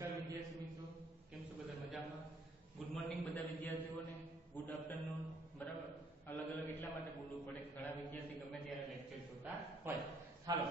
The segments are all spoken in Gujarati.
નમસ્કાર વિદ્યાર્થી મિત્રો, કેમ છો બધા મજામાં? ગુડ મોર્નિંગ બધા વિદ્યાર્થીઓને, ગુડ આફ્ટરનૂન. બરાબર, અલગ અલગ એટલા માટે બોલવું પડે, ઘણા વિદ્યાર્થી ગમે ત્યારે લેક્ચર જોતા હોય. હાલો,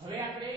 હવે આપણે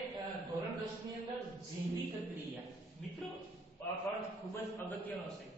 ધોરણ 10 ની અંદર જૈવિક ક્રિયા મિત્રો પણ ખૂબ જ અગત્યનો છે,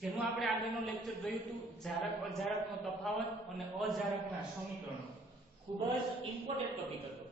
જેનું આપણે આગળનો લેક્ચર જોયું હતું, જારક અજારકનો તફાવત અને અજારકના સમીકરણો. ખૂબ જ ઇમ્પોર્ટન્ટ ટોપિક હતો.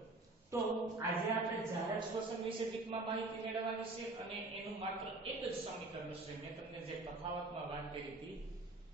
તો આજે આપણે જારક શ્વસન વિશે ડીપમાં માહિતી મેળવવાની છે અને એનું માત્ર એક જ સમીકરણ છે. મેં તમને જે તફાવતમાં વાત કરી હતી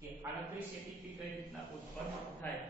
કે 38 એટીપી કઈ રીતના ઉત્પન્ન થાય.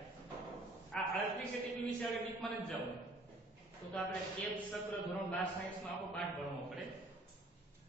આ 38 એટીપી વિશે આપણે ડીપમાં ન જાવું તો આપણે કેપ ચક્ર ધોરણ 12 સાયન્સમાં આખો પાઠ ભણવો પડે.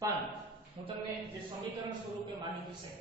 પણ હું તમને જે સમીકરણ સ્વરૂપે માહિતી છે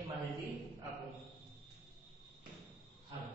એ માહિતી આપું. હાલો,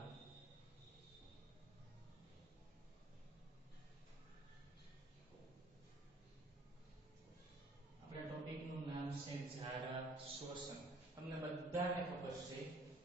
આપણા ટોપિક નું નામ છે જારક શ્વસન. તમને બધાને ખબર છે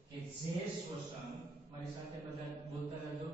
કે જે શ્વસન, મારી સાથે બધા બોલતા રહેજો,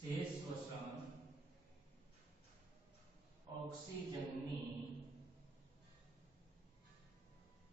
જે શ્વસન ઓક્સિજનની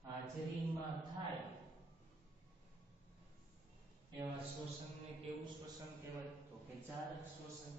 હાજરીમાં થાય એવા શ્વસનને કેવું શ્વસન કહેવાય? તો કે જારક શ્વસન.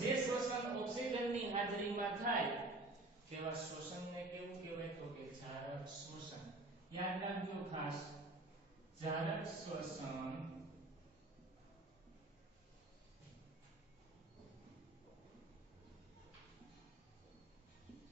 જે શ્વસન ઓક્સિજનની હાજરીમાં થાય તેવા શ્વસનને કેવું કહેવાય? તો કે જારક શ્વસન. યાદ રાખજો ખાસ, જારક શ્વસન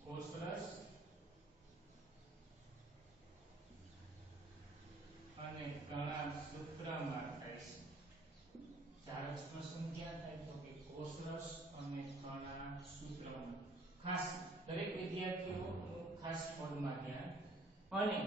કોષરસ અને કણાસૂત્રમાં થાય છે. જારક શ્વસન ક્યાં થાય? તો કે કોષરસ અને કણાસૂત્રમાં. ખાસ દરેક વિદ્યાર્થીઓ ખાસ પદમાં ધ્યાન. અને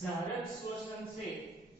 જારક શ્વસન છે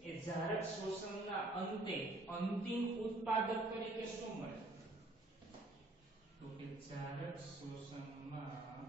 એ જારક શ્વસનના અંતે અંતિમ ઉત્પાદક તરીકે શું મળે? તો કે જારક શ્વસનમાં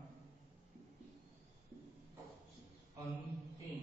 અંતિમ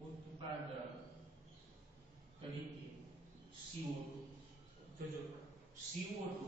ઉત્પાદક તરીકે CO2. જોજો, CO2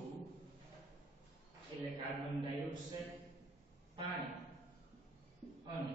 એટલે કાર્બન ડાયોક્સાઇડ, પાણી અને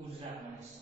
ઉર્જા મળે છે.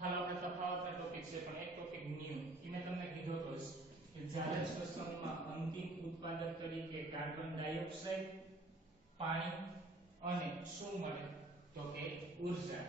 હાલ આપણે તફાવતના ટોપિક છે, પણ એક ટોપિક ન્યુ કે મેં તમને કીધો તો કે જારક શ્વસનમાં અંતિમ ઉત્પાદક તરીકે કાર્બન ડાયોક્સાઇડ, પાણી અને શું મળે? તો કે ઉર્જા.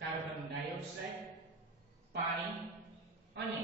કાર્બન ડાયોક્સાઇડ, પાણી અને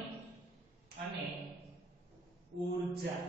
ઉર્જા.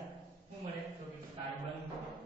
શું મળે? તો કે કાર્બન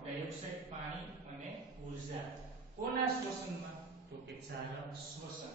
ડાયોક્સાઇડ, પાણી અને ઉર્જા. કોના શ્વસનમાં? તો કે જારક શ્વસન.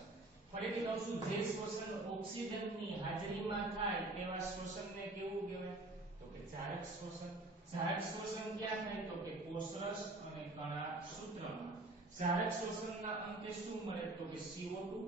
ફરીથી કહું છું, જે શ્વસન ઓક્સિજનની હાજરીમાં થાય તેવા શ્વસનને કેવું કહેવાય? તો કે જારક શ્વસન. જારક શ્વસન ક્યાં થાય? તો કે કોષરસ અને કણાસૂત્રમાં. જારક શ્વસનના અંતે શું મળે? તો કે CO2,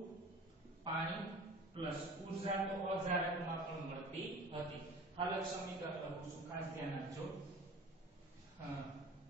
પાણી પ્લસ ઉર્જા તો અજારકમાં પણ મળતી હતી. હાલ એક સમીકરણ લખું છું, ખાસ ધ્યાન આપજો.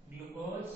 ગ્લુકોઝ,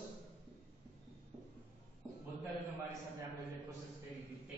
બોલતા રહો મારી સાથે, આપણે જે પ્રોસેસ કરી હતી તે.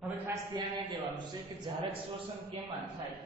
હવે ખાસ ધ્યાન એ દેવાનું છે કે જારક શ્વસન કેમાં થાય?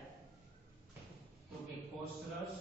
તો કે કોષરસ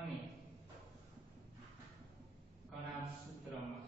અને કણાસૂત્રમાં.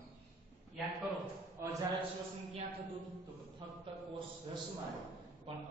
યાદ કરો, અજારક શ્વસન ક્યાં થતું હતું? તો ફક્ત કોષરસમાં. પણ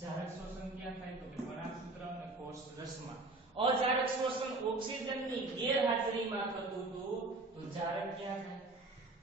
જારક શ્વસન ક્યાં થાય? તો કે કણાસૂત્ર અને કોષરસમાં. અજારક શ્વસન ઓક્સિજનની ગેરહાજરીમાં થતું હતું, તો જારક ક્યાં થાય?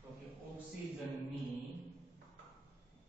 તો કે ઓક્સિજનની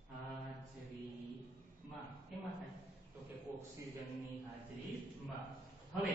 હાજરીમાં. કેમાં થાય? તો કે ઓક્સિજનની હાજરીમાં. હવે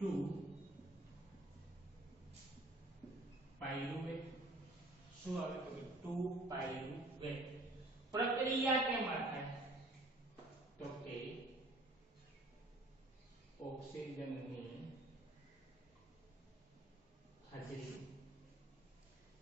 2 પાયરુવેટ. શું આવે? તો કે 2 પાયરુવેટ. પ્રક્રિયા કેમાં થાય? તો કે ઓક્સિજનની હાજરી.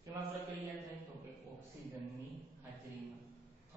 કેમાં પ્રક્રિયા થાય? તો કે ઓક્સિજનની હાજરીમાં.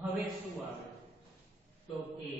હવે શું આવે? તો કે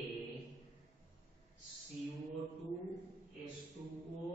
CO2 H2O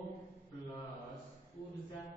પ્લસ ઉર્જા.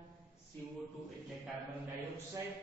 CO2 એટલે કાર્બન ડાયોક્સાઇડ,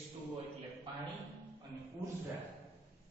H2O એટલે પાણી અને ઉર્જા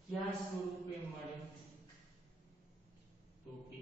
ક્યાં સ્વરૂપે મળે? તો કે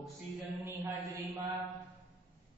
ઓક્સિજનની હાજરીમાં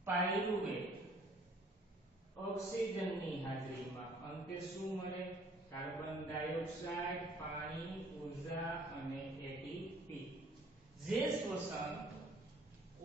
પાયરુવેટ ઓક્સિજનની હાજરીમાં અંતે શું મળે કાર્બન ડાયોક્સાઇડ પાણી ઉર્જા અને એટીપી જે શ્વસન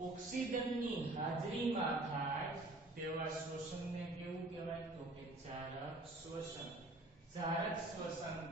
ઓક્સિજનની હાજરીમાં થાય તેવા શ્વસનને કેવું કહેવાય તો કે ચારક શ્વસન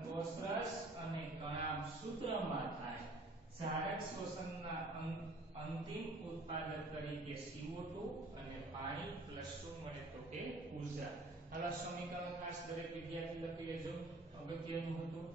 કોષરસ અને કણાભ સૂત્રમાં થાય ચારક શ્વસનના અંતિમ ઉત્પાદક તરીકે CO2 અને પાણી પ્લસ શું મળે તો કે ઉર્જા આવા સમીકરણ ખાસ દરેક વિદ્યાર્થી લખી લેજો અગત્યનું હતું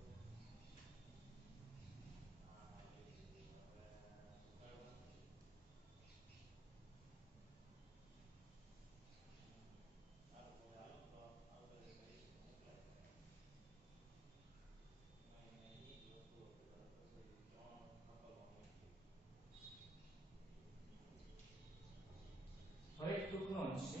હવે ટૂંકનોંધ છે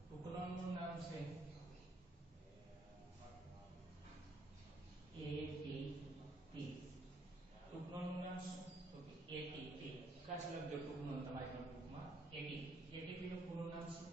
ટૂંકનોંધનું નામ છે ATP ટૂંકનોંધનું નામ શું તો કે ATP ખાસ લખજો ટૂંકનોંધ તમારી નોટબુકમાં ATP નું પૂરું નામ શું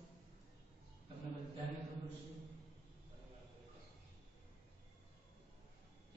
તમને બધાને ખબર છે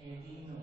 એડિનો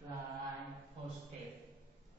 ટ્રાઇફોસ્ફેટ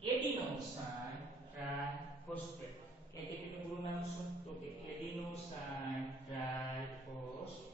એડિનોસાઇન ટ્રાઇફોસ્ફેટ ATP નું પૂરું નામ શું તો કે એડિનોસાઇન ટ્રાઇફોસ્ફેટ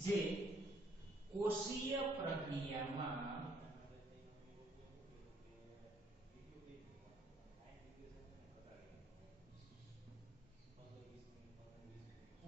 જે કોષીય પ્રક્રિયામાં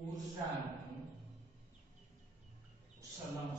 ઉર્જાનું સંલગ્ન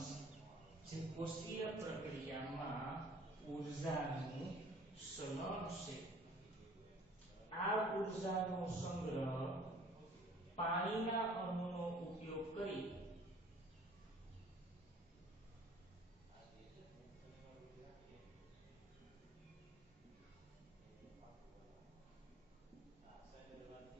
જે કોષીય પ્રક્રિયામાં ઉર્જાનું સંલગ્ન છે આ ઉર્જાનો સંગ્રહ પાણીના અણુનો ઉપયોગ કરી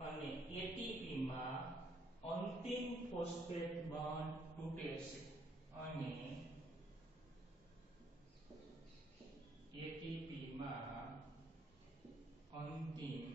અને ATP માં અંતિમ ફોસ્ફેટ બોન્ડ તૂટે છે અને ATP માં અંતિમ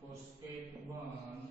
ફોસ્ફેટ બોન્ડ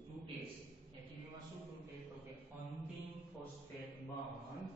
તૂટે છે ATP માં શું તૂટે તો કે અંતિમ ફોસ્ફેટ બોન્ડ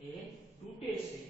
એ તૂટે છે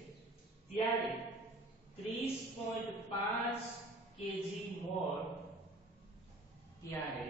ત્યારે 30.5 kg મોલ ત્યારે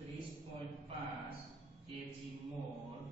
30.5 kg મોલ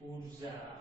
ઊર્જા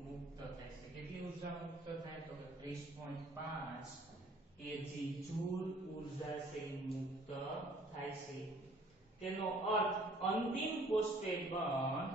મુક્ત થાય છે કેટલી ઊર્જા મુક્ત થાય તો કે 30.5 kg જૂલ ઊર્જા છે મુક્ત થાય છે તેનો અર્થ અંતિમ ફોસ્ફેટ બોન્ડ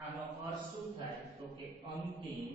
આનો અર્થ શું થાય તો કે અંતિમ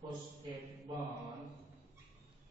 ફોસ્ફેટ બોન્ડ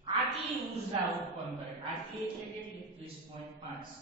આટલી ઊર્જા ઉત્પન્ન કરે આટલી એટલે કેટલી 30.5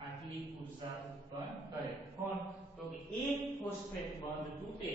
આટલી ઊર્જા ઉત્પન્ન કરે કોણ તો કે એક ફોસ્ફેટ બોન્ડ તૂટે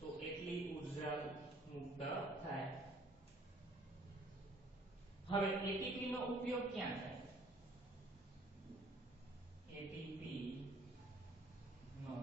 તો એટલી ઊર્જા મુક્ત થાય હવે ATP નો ઉપયોગ ક્યાં થાય ATP નો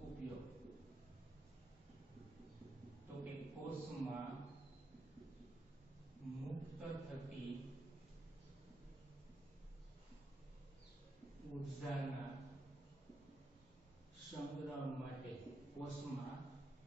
ઉપયોગ તો કે કોષમાં મુક્ત થતી ઊર્જાના સંગ્રહ માટે કોષમાં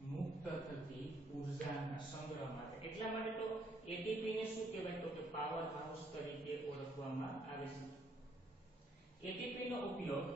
મુક્ત થતી ઊર્જાના સંગ્રહ માટે એટલા માટે તો ATP ને શું કહેવાય તો કે પાવર હાઉસ તરીકે ઓળખવામાં આવે છે ATP નો ઉપયોગ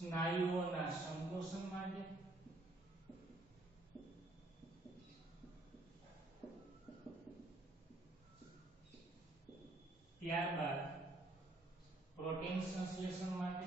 સ્નાયુઓના સંકોચન માટે, ત્યારબાદ પ્રોટીન સંશ્લેષણ માટે,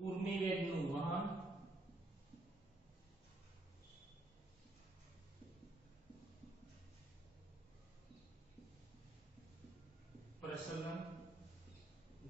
ઉર્મિવેગનું વહન, પ્રસરણ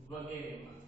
વગેરેમાં.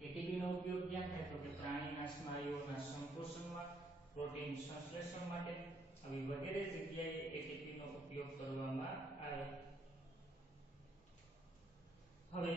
એટીપી નો ઉપયોગ ક્યાં થાય તો કે પ્રાણીના સ્નાયુઓના સંકોચનમાં, પ્રોટીન સંશ્લેષણ માટે આવી વગેરે જગ્યાએ એટીપી નો ઉપયોગ કરવામાં આવે. હવે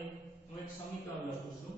હું એક સમીકરણ લખું છું.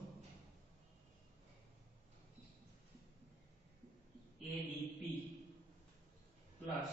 ADP પ્લસ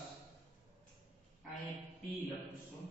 અહીં P લખું છું,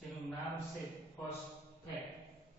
જેનું નામ છે ફોસ્ફેટ.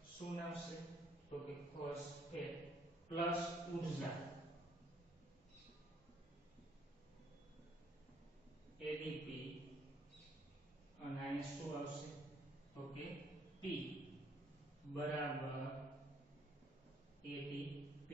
શું નામ છે તો કે ફોસ્ફેટ પ્લસ ઉર્જા ADP અને અહીં શું આવશે તો કે P બરાબર ATP.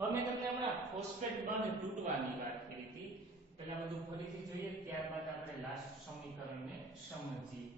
હવે મેં તમને હમણાં ફોસ્ફેટ બંધ તૂટવાની વાત કરી હતી. પહેલા બધું ફરીથી જોઈએ, ત્યારબાદ આપણે લાસ્ટ સમીકરણને સમજીએ.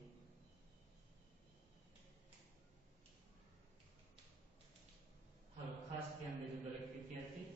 હાલો ખાસ ધ્યાન દેજો દરેક વિદ્યાર્થી.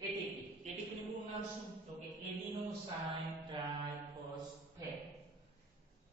ATP નું પૂરું નામ શું તો કે એડિનોસાઇન ટ્રાઇફોસ્ફેટ.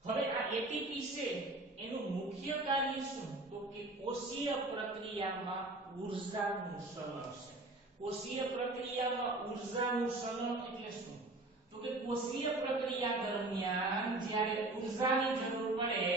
હવે આ ATP છે એનું મુખ્ય કાર્ય શું તો કે કોષીય પ્રક્રિયામાં ઊર્જાનું સલણ છે. કોષીય પ્રક્રિયામાં ઊર્જાનું સલણ એટલે શું તો કે કોષીય પ્રક્રિયા દરમિયાન જ્યારે ઊર્જાની જરૂર પડે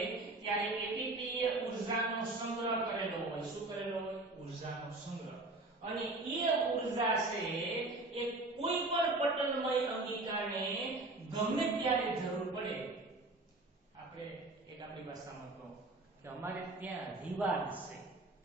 ત્યારે ATP એ ઊર્જાનો સંગ્રહ કરેલો હોય. શું કરેલો હોય? ઊર્જાનો સંગ્રહ. અને એ ઊર્જા છે એ કોઈ પણ પટલમય અંગિકાને ગમે ત્યારે જરૂર પડે. આપણે એક આપણી ભાષામાં કહો કે અમારે ત્યાં રિવાજ છે,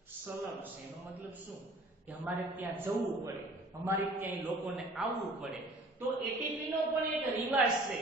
સલમ છે. એનો મતલબ શું કે અમારે ત્યાં જવું પડે, અમારે ત્યાં લોકોને આવવું પડે. તો ATP નો પણ એક રિવાજ છે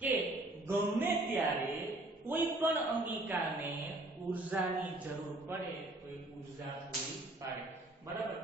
કે ગમે ત્યારે કોઈ પણ અંગિકાને ઊર્જાની જરૂર પડે તો એ ઊર્જા પૂરી પાડે. બરાબર.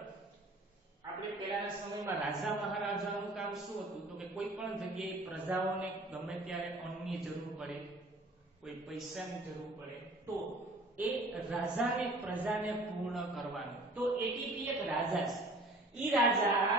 આપણે પહેલાના સમયમાં રાજા મહારાજાનું કામ શું હતું તો કે કોઈ પણ જગ્યાએ પ્રજાઓને ગમે ત્યારે અન્નની જરૂર પડે, કોઈ પૈસાની જરૂર પડે તો એ રાજાને પ્રજાને પૂર્ણ કરવાનું. તો ATP એક રાજા છે. ઈ રાજા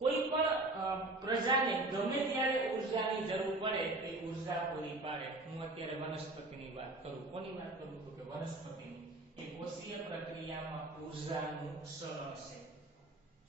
કોઈ પણ પ્રજાને ગમે ત્યારે ઊર્જાની જરૂર પડે તો એ ઊર્જા પૂરી પાડે. હું અત્યારે વનસ્પતિની વાત કરું. કોની વાત કરું તો કે વનસ્પતિની. એ કોષીય પ્રક્રિયામાં ઊર્જાનું સલણ છે.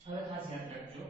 હવે ખાસ યાદ રાખજો,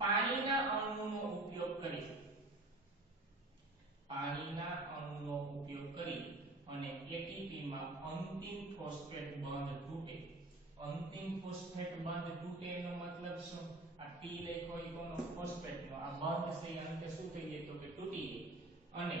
પાણીના અણુનો ઉપયોગ કરી અને ATP માં અંતિમ ફોસ્ફેટ બંધ તૂટે. અંતિમ ફોસ્ફેટ બંધ તૂટે એનો મતલબ શું? આ T લખ્યો એ કોનો? ફોસ્ફેટનો. આ બંધ છે અંતે શું થઈ જાય તો કે તૂટી જાય. અને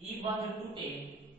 ઈ બંધ તૂટે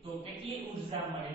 તો કેટલી ઊર્જા મળે?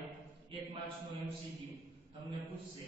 એક માર્ક્સનો MCQ તમને પૂછશે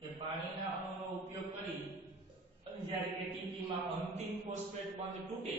કે પાણીના અણુનો ઉપયોગ કરી અને જ્યારે ATP માં અંતિમ ફોસ્ફેટ બંધ તૂટે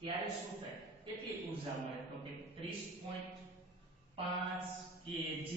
ત્યારે શું થાય? કેટલી ઊર્જા મળે તો કે 30.5 kg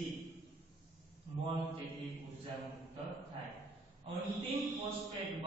મોલ જેટલી ઊર્જા મુક્ત થાય. અંતિમ ફોસ્ફેટ બંધ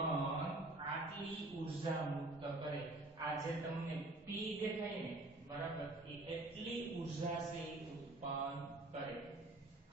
આટલી ઊર્જા મુક્ત કરે. આ જે તમને P દેખાય ને બરાબર, એ એટલી ઊર્જા છે ઉત્પન્ન કરે.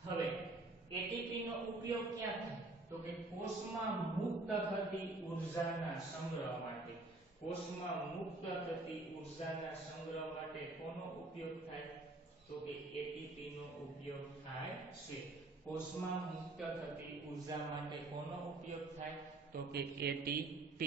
હવે ATP નો ઉપયોગ ક્યાં થાય તો કે કોષમાં મુક્ત થતી ઊર્જાના સંગ્રહ માટે. કોષમાં મુક્ત થતી ઊર્જાના સંગ્રહ માટે કોનો ઉપયોગ થાય તો કે ATP નો ઉપયોગ થાય છે. કોષમાં મુક્ત થતી ઊર્જા માટે કોનો ઉપયોગ થાય તો કે ATP.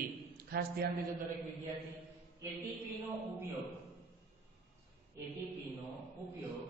ખાસ ધ્યાન દેજો દરેક વિદ્યાર્થી. ATP નો ઉપયોગ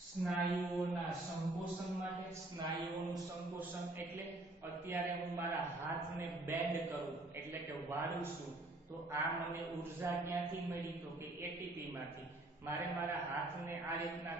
સ્નાયુઓના સંકોચન માટે. સ્નાયુઓનું સંકોચન એટલે અત્યારે હું મારા હાથને બેન્ડ કરું એટલે કે વાળું છું તો આ મને ઊર્જા ક્યાંથી મળી તો કે એટીપી માંથી મારે મારા હાથને આ રીતના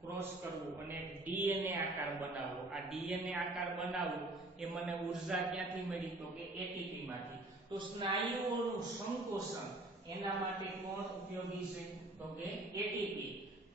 ક્રોસ કરવું અને ડીએનએ આકાર બનાવવો આ ડીએનએ આકાર બનાવવું એ મને ઊર્જા ક્યાંથી મળી તો કે એટીપી માંથી તો સ્નાયુઓનું સંકોચન એના માટે કોણ ઉપયોગી છે તો કે એટીપી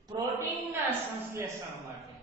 પ્રોટીનના સંશ્લેષણ માટે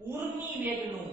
ઉર્મિ વેગનું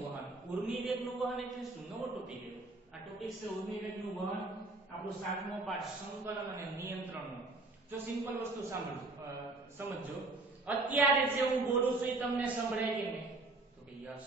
વહન એટલે શું નવો ટોપિક એવો આ ટોપિક છે ઉર્મિ વેગનું વહન આપણો 7મો પાઠ સંકલન અને નિયંત્રણનો જો સિમ્પલ વસ્તુ સમજો અત્યારે જે હું બોલું છું એ તમને સંભળાય કે નહીં તો કે યસ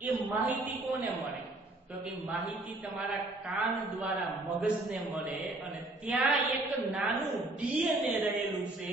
એ માહિતી કોને મળે તો કે માહિતી તમારા કાન દ્વારા મગજને મળે અને ત્યાં એક નાનું ડીએનએ રહેલું છે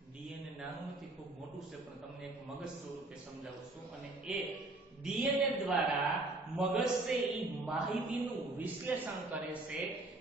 ડીએનએ નાનું નથી ખૂબ મોટું છે પણ તમને એક મગજ સ્વરૂપે સમજાવું છું અને એ ડીએનએ દ્વારા મગજ છે એ માહિતીનું વિશ્લેષણ કરે છે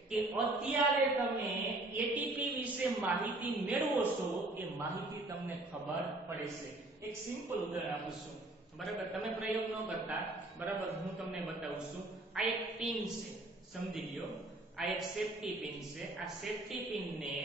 કે અત્યારે તમે એટીપી વિશે માહિતી મેળવો છો એ માહિતી તમને ખબર પડે છે એક સિમ્પલ ઉદાહરણ આપું છું બરાબર તમે પ્રયોગ ન કરતા બરાબર હું તમને બતાવું છું આ એક પિન છે સમજી લ્યો આ એક સેફટી પિન છે આ સેફટી પિનને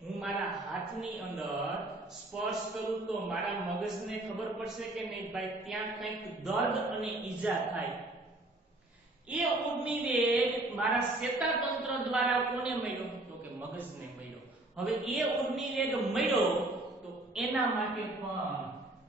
હું મારા હાથની અંદર સ્પર્શ કરું તો મારા મગજને ખબર પડશે કે નહીં ભાઈ ત્યાં કંઈક દર્દ અને ઈજા થાય એ ઉર્મિ વેગ મારા ચેતાતંત્ર દ્વારા કોને મળ્યો તો કે મગજને મળ્યો હવે એ ઉર્મિ વેગ મળ્યો તો એના માટે પણ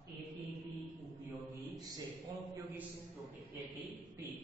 એટીપી ઉપયોગી છે કોણ ઉપયોગી છે તો કે એટીપી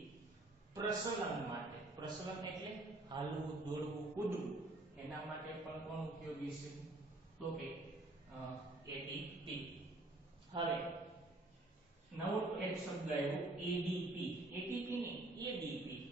પ્રસરણ માટે પ્રસરણ એટલે હાલવું દોડવું કૂદવું એના માટે પણ કોણ ઉપયોગી છે તો કે એટીપી હવે નવો એક શબ્દ આવ્યો એડીપી એટીપી ને એડીપી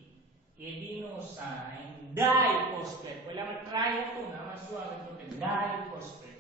એડિનોસાઇન ડાયફોસ્ફેટ પહેલામાં ટ્રાય હતું ને આમાં શું આવે તો કે ડાયફોસ્ફેટ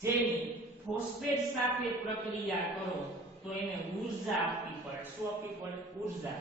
જેની ફોસ્ફેટ સાથે પ્રક્રિયા કરો તો એને ઊર્જા આપવી પડે શું આપવી પડે ઊર્જા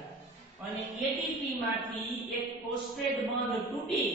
અને એટીપી માંથી એક ફોસ્ફેટ બંધ તૂટી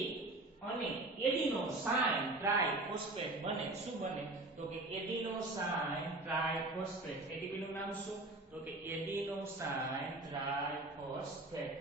અને એડિનોસાઇન ટ્રાઇફોસ્ફેટ બને શું બને તો કે એડિનોસાઇન ટ્રાઇફોસ્ફેટ એટીપી નું નામ શું તો કે એડિનોસાઇન ટ્રાઇફોસ્ફેટ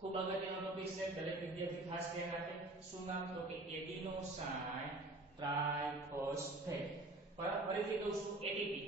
ખૂબ અગત્યનો ટોપિક છે દરેક વિદ્યાર્થી ખાસ ધ્યાન આપે શું નામ તો કે એડિનોસાઇન ટ્રાઇફોસ્ફેટ ફરીથી કહું છું એટીપી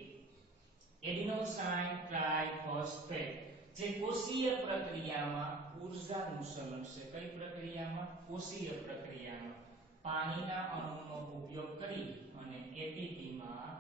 એડિનોસાઇન ટ્રાઇફોસ્ફેટ જે કોષીય પ્રક્રિયામાં ઊર્જાનું સંલગ્ન છે કઈ પ્રક્રિયામાં કોષીય પ્રક્રિયામાં પાણીના અણુનો ઉપયોગ કરી અને એટીપી માં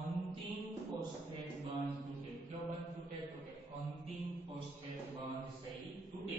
અંતિમ ફોસ્ફેટ બંધ તૂટે કયો બંધ તૂટે તો કે અંતિમ ફોસ્ફેટ બંધ થઈ તૂટે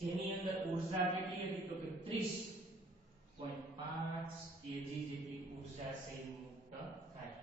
જેની અંદર ઊર્જા કેટલી હતી તો કે 30.5 કેજી જેટલી ઊર્જા છે મુક્ત થાય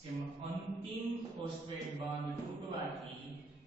જેમાં અંતિમ ફોસ્ફેટ બંધ તૂટવાથી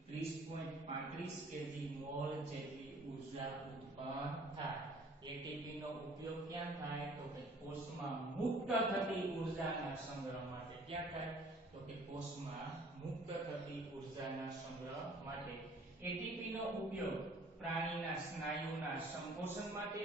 30.35 કેજી મોલ જેટલી ઊર્જા ઉત્પન્ન થાય એટીપી નો ઉપયોગ ક્યાં થાય તો કે કોષમાં મુક્ત થતી ઊર્જાના સંગ્રહ માટે ક્યાં થાય તો કે કોષમાં મુક્ત થતી ઊર્જાના સંગ્રહ માટે એટીપી નો ઉપયોગ પ્રાણીના સ્નાયુના સંકોચન માટે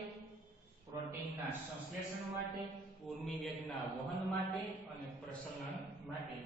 પ્રોટીનના સંશ્લેષણ માટે ઉર્મિ વેગના વહન માટે અને પ્રસરણ માટે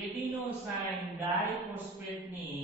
એડિનોસાઇન ડાયફોસ્ફેટની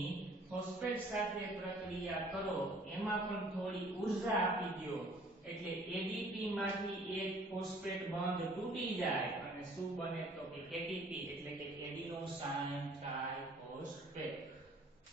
ફોસ્ફેટ સાથે પ્રક્રિયા કરો એમાં પણ થોડી ઊર્જા આપી દો એટલે એડીપી માંથી એક ફોસ્ફેટ બંધ તૂટી જાય અને શું બને તો કે એટીપી એટલે કે એડિનોસાઇન ટ્રાઇફોસ્ફેટ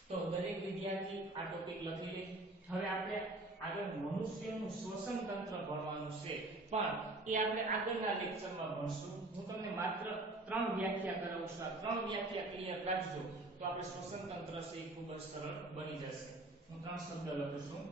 તો દરેક વિદ્યાર્થી આ ટોપિક લખી લે હવે આપણે આગળ મનુષ્યનું શ્વસન તંત્ર ભણવાનું છે પણ એ આપણે આગળના લેક્ચરમાં ભણશું હું તમને માત્ર 3 વ્યાખ્યા કરાવું છું આ 3 વ્યાખ્યા ક્લિયર રાખજો તો આપણે શ્વસન તંત્ર છે એ ખૂબ જ સરળ બની જશે હું 3 શબ્દ લખું છું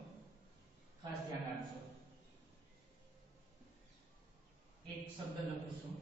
ખાસ ધ્યાન રાખજો એક શબ્દ લખું છું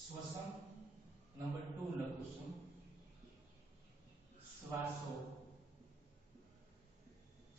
શ્વસન નંબર 2 લખું છું શ્વાસો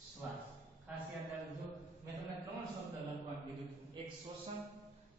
શ્વાસ ખાસ યાદ રાખજો મેં તમને 3 શબ્દ લખવાનું કીધું એક શ્વસન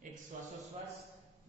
એક શ્વાસોશ્વાસ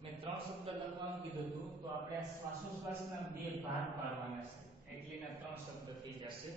મેં 3 શબ્દ લખવાનું કીધું હતું તો આપણે આ શ્વાસોશ્વાસના 2 ભાગ પાડવાના છે એટલે ના 3 શબ્દ થઈ જશે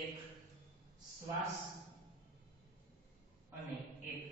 એક શ્વાસ અને એક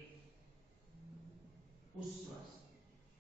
ઉશ્વાસ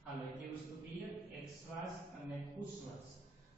હાલો એટલે વસ્તુ ક્લિયર એક શ્વાસ અને ઉશ્વાસ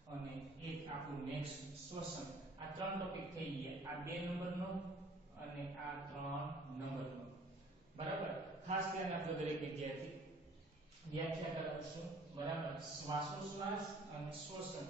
અને એક આપણું નેક્સ્ટ શ્વસન આ 3 ટોપિક થઈ ગયા આ 2 નંબરનો અને આ 3 નંબરનો બરાબર ખાસ ધ્યાન આપજો દરેક વિદ્યાર્થી વ્યાખ્યા કરાવશું બરાબર શ્વાસોશ્વાસ અને શ્વસન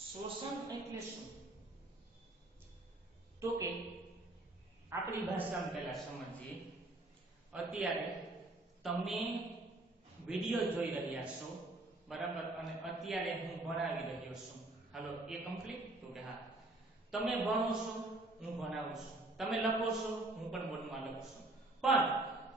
શ્વસન એટલે શું તો કે આપણી ભાષામાં પહેલા સમજીએ અત્યારે તમે વિડિયો જોઈ રહ્યા છો બરાબર અને અત્યારે હું ભણાવી રહ્યો છું હાલો એ કમ્પ્લીટ તો કે હા તમે ભણો છો હું ભણાવું છું તમે લખો છો હું પણ બોર્ડમાં લખું છું પણ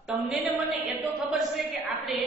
તમને ને મને એ તો ખબર છે કે આપણે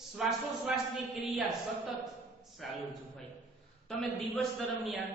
શ્વાસોશ્વાસની ક્રિયા સતત ચાલુ જ હોય તમે દિવસ દરમિયાન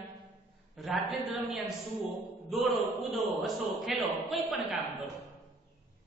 રાત્રિ દરમિયાન સુવો દોડો કૂદો હસો ખેલો કોઈ પણ કામ કરો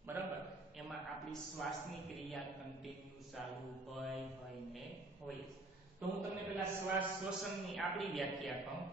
બરાબર એમાં આપણી શ્વાસની ક્રિયા કન્ટિન્યુ ચાલુ હોય ને હોય તો હું તમને પહેલા શ્વાસ શ્વસનની આપણી વ્યાખ્યા કહું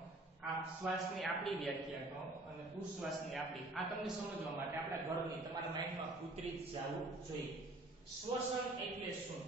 આ શ્વાસની આપણી વ્યાખ્યા કહું અને ઉશ્વાસની આપણી આ તમને સમજવા માટે આપણા ઘરની તમારા માઇન્ડમાં ઉતરી જ જવું જોઈએ શ્વસન એટલે શું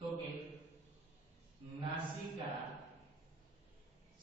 તો કે નાસિકા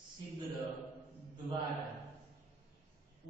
છિદ્ર દ્વારા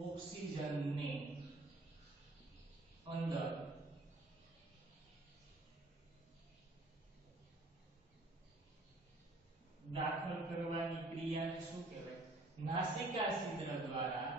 ઓક્સિજનને અંદર દાખલ કરવાની ક્રિયાને શું કહેવાય નાસિકા છિદ્ર દ્વારા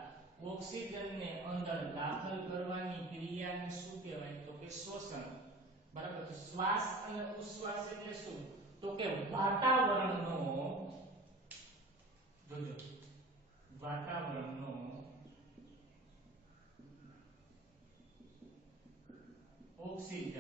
ઓક્સિજનને અંદર દાખલ કરવાની ક્રિયાને શું કહેવાય તો કે શ્વસન બરાબર તો શ્વાસ અને ઉશ્વાસ એટલે શું તો કે વાતાવરણનો જોજો વાતાવરણનો ઓક્સિજન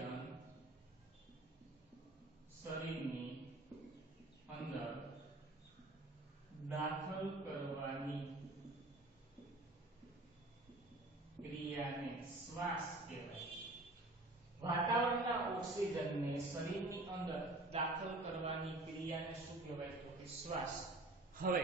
શરીરની અંદર દાખલ કરવાની ક્રિયાને શ્વાસ કહેવાય વાતાવરણના ઓક્સિજનને શરીરની અંદર દાખલ કરવાની ક્રિયાને શું કહેવાય તો કે શ્વાસ હવે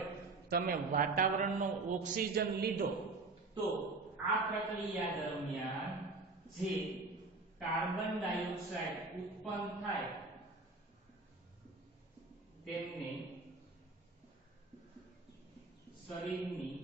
તમે વાતાવરણનો ઓક્સિજન લીધો તો આ પ્રક્રિયા દરમિયાન જે કાર્બન ડાયોક્સાઇડ ઉત્પન્ન થાય તેમને શરીરની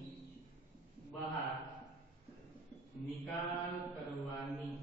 બહાર નિકાલ કરવાની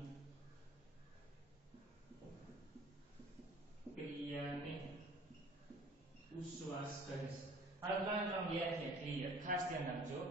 ક્રિયાને ઉશ્વાસ કહે છે હવે ત્રણ વ્યાખ્યા ક્લિયર ખાસ ધ્યાન રાખજો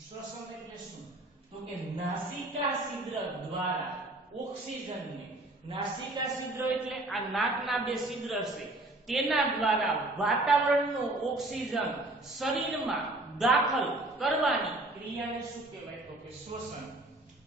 શ્વસન એટલે શું તો કે નાસિકા છિદ્ર દ્વારા ઓક્સિજનને નાસિકા છિદ્ર એટલે આ નાકના બે છિદ્ર છે તેના દ્વારા વાતાવરણનો ઓક્સિજન શરીરમાં દાખલ કરવાની ક્રિયાને શું કહેવાય તો કે શ્વસન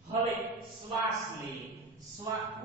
હવે શ્વાસ લઈએ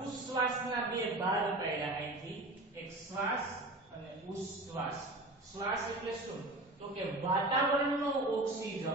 ઉશ્વાસના બે ભાગ પડ્યા અહીંથી એક શ્વાસ અને ઉશ્વાસ શ્વાસ એટલે શું તો કે વાતાવરણનો ઓક્સિજન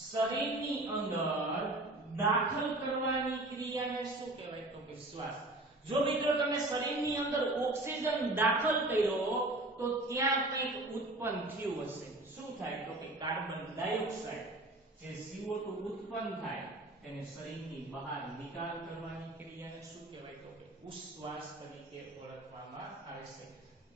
શરીરની અંદર દાખલ કરવાની ક્રિયાને શું કહેવાય તો કે શ્વાસ જો મિત્રો તમે શરીરની અંદર ઓક્સિજન દાખલ કર્યો તો ત્યાં કંઈક ઉત્પન્ન થયું હશે શું થાય તો કે કાર્બન ડાયોક્સાઇડ જે CO2 ઉત્પન્ન થાય તેને શરીરની બહાર નિકાલ કરવાની ક્રિયાને શું કહેવાય તો કે ઉશ્વાસ તરીકે ઓળખવામાં આવે છે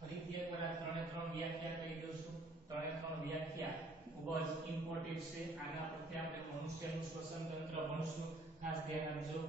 ફરીથી એકવાર આ ત્રણે ત્રણ વ્યાખ્યા કહી દઉં છું ત્રણે ત્રણ વ્યાખ્યા ખૂબ જ ઇમ્પોર્ટન્ટ છે આના પરથી આપણે મનુષ્યનું શ્વસન તંત્ર ભણશું ખાસ ધ્યાન આપજો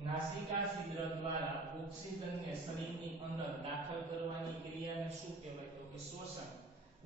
નાસિકા છિદ્ર દ્વારા ઓક્સિજનને શરીરની અંદર દાખલ કરવાની ક્રિયાને શું કહેવાય તો કે શ્વસન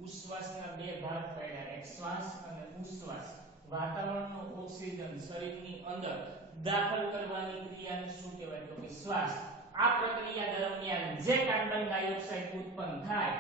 ઉશ્વાસના બે ભાગ પડ્યા એક શ્વાસ અને ઉશ્વાસ વાતાવરણનો ઓક્સિજન શરીરની અંદર દાખલ કરવાની ક્રિયાને શું કહેવાય તો કે શ્વાસ આ પ્રક્રિયા દરમિયાન જે કાર્બન ડાયોક્સાઇડ ઉત્પન્ન થાય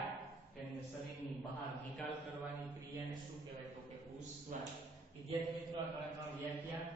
તેને શરીરની બહાર નિકાલ કરવાની ક્રિયાને શું કહેવાય તો કે ઉશ્વાસ વિદ્યાર્થી મિત્રો આ ત્રણ વ્યાખ્યા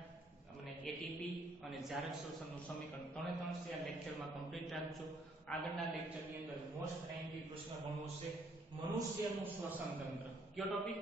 અને એટીપી અને જારક શ્વસનનું સમીકરણ ત્રણ છે આ લેક્ચરમાં કમ્પ્લીટ રાખજો આગળના લેક્ચરની અંદર મોસ્ટ આઈએમપી પ્રશ્ન ભણવો છે મનુષ્યનું શ્વસન તંત્ર કયો ટોપિક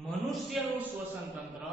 મનુષ્યનું શ્વસન તંત્ર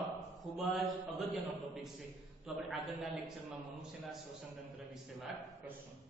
ખૂબ જ અગત્યનો ટોપિક છે તો આપણે આગળના લેક્ચરમાં મનુષ્યના શ્વસન તંત્ર વિશે વાત કરશું